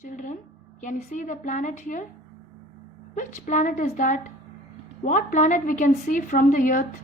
Children, can you see the planet here? Which planet is that? What planet we can see from the Earth?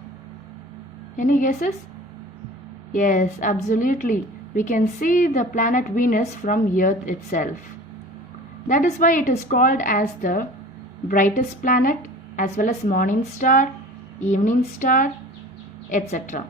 Any guesses? Yes, absolutely. We can see the planet Venus from Earth itself. That is why it is called as the brightest planet, as well as morning star, evening star, etc.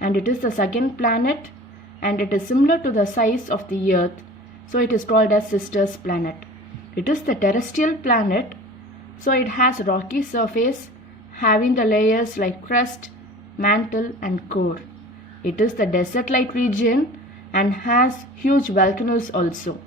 And it is the second planet, and it is similar to the size of the Earth, so it is called as sister's planet. It is the terrestrial planet, so it has rocky surface having the layers like crust, mantle and core. It is the desert-like region and has huge volcanoes also.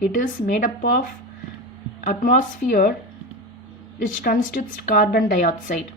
It is made up of atmosphere which constitutes carbon dioxide.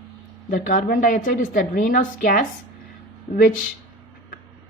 The carbon dioxide is the greenhouse gas which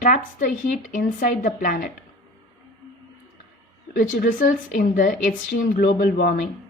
traps the heat inside the planet, which results in the extreme global warming.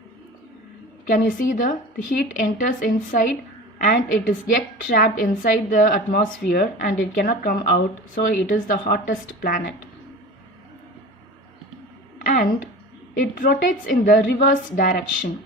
Can you see the heat enters inside and it is yet trapped inside the atmosphere and it cannot come out, so it is the hottest planet. And it rotates in the reverse direction.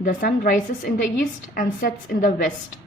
The sun rises in the east and sets in the west.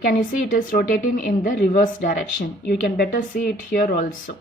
Can you see it is rotating in the reverse direction? You can better see it here also.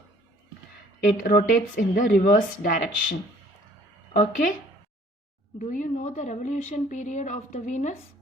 It rotates in the reverse direction. Okay? Do you know the revolution period of the Venus?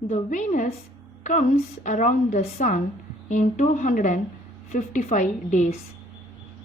The Venus comes around the sun in 255 days.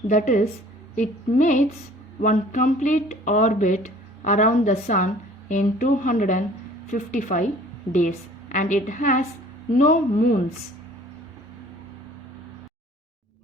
That is, it makes one complete orbit around the sun in 255 days, and it has no moons.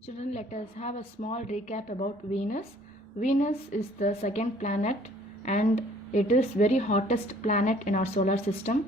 Children, let us have a small recap about Venus. Venus is the second planet and it is very hottest planet in our solar system.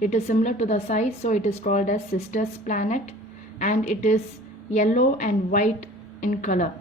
It is similar to the size, so it is called as sister's planet, and it is yellow and white in color.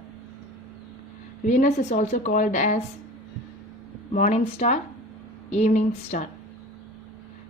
Venus is also called as morning star, evening star.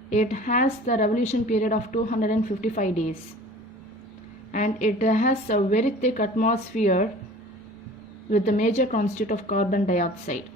It has the revolution period of 255 days and it has a very thick atmosphere with the major constituent of carbon dioxide.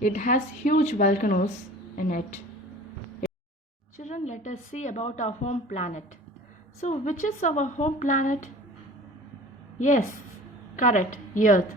It has huge volcanoes in it. Children, let us see about our home planet. So, which is our home planet? Yes, correct, Earth.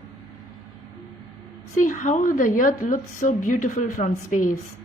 See how the Earth looks so beautiful from space,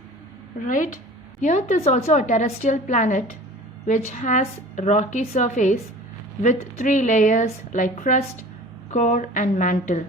right? Earth is also a terrestrial planet which has rocky surface with 3 layers like crust, core and mantle.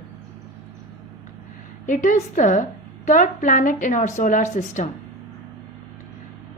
It is the third planet in our solar system.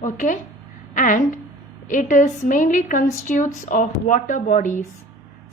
Okay? And it is mainly constitutes of water bodies.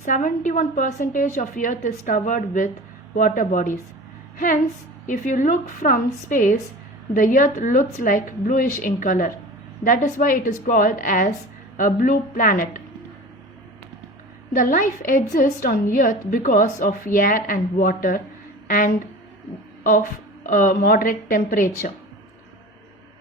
71% of Earth is covered with water bodies. Hence, if you look from space, the Earth looks like bluish in color. That is why it is called as a blue planet. The life exists on Earth because of air and water and of a moderate temperature.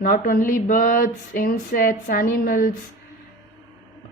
Not only birds, insects, animals,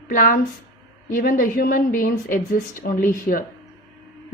plants, even the human beings exist only here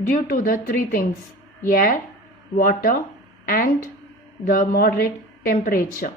due to the 3 things: air, water and the moderate temperature.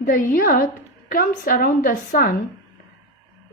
The Earth comes around the sun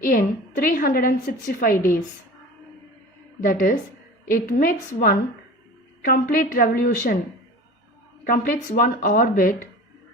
in 365 days. That is, it makes one complete revolution, completes one orbit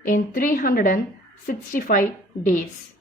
in 365 days.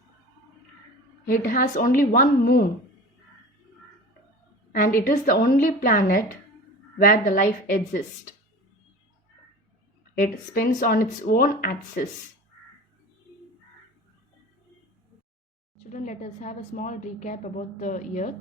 It has only one moon and it is the only planet where the life exists. It spins on its own axis. Children, let us have a small recap about the Earth.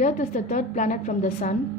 Earth is the third planet from the sun.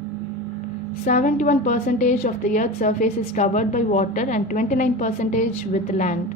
71% of the Earth's surface is covered by water and 29% with land.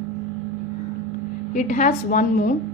It has one moon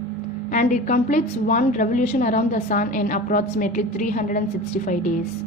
and it completes one revolution around the sun in approximately 365 days.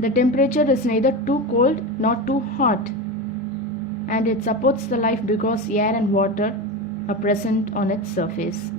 The temperature is neither too cold nor too hot, and it supports the life because air and water are present on its surface.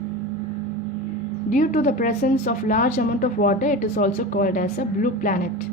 Due to the presence of large amount of water, it is also called as a blue planet.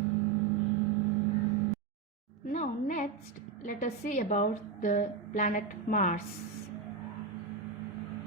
Now next, let us see about the planet Mars.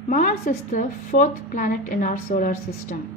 Mars is the fourth planet in our solar system.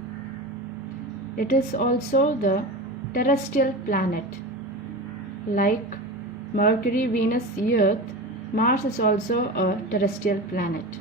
It is also the terrestrial planet. Like Mercury, Venus, Earth, Mars is also a terrestrial planet.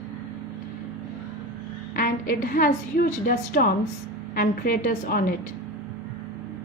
And it has huge dust storms and craters on it.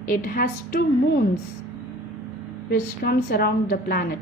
It has 2 moons which comes around the planet.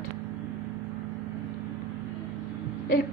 It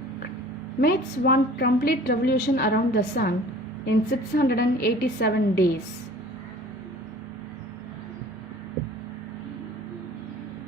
makes one complete revolution around the Sun in 687 days.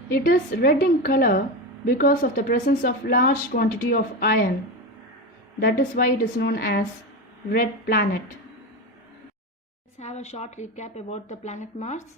It is red in color because of the presence of large quantity of iron. That is why it is known as red planet. Let's have a short recap about the planet Mars.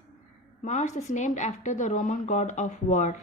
Mars is named after the Roman god of war.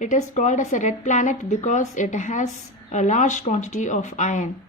It is called as a red planet because it has a large quantity of iron.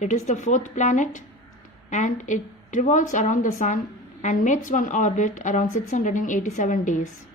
It is the fourth planet and it revolves around the Sun and makes one orbit around 687 days.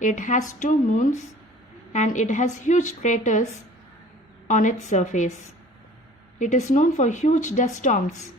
It has 2 moons and it has huge craters on its surface. It is known for huge dust storms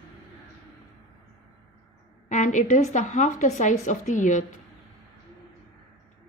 and it is half the size of the Earth.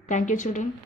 Thank you, children.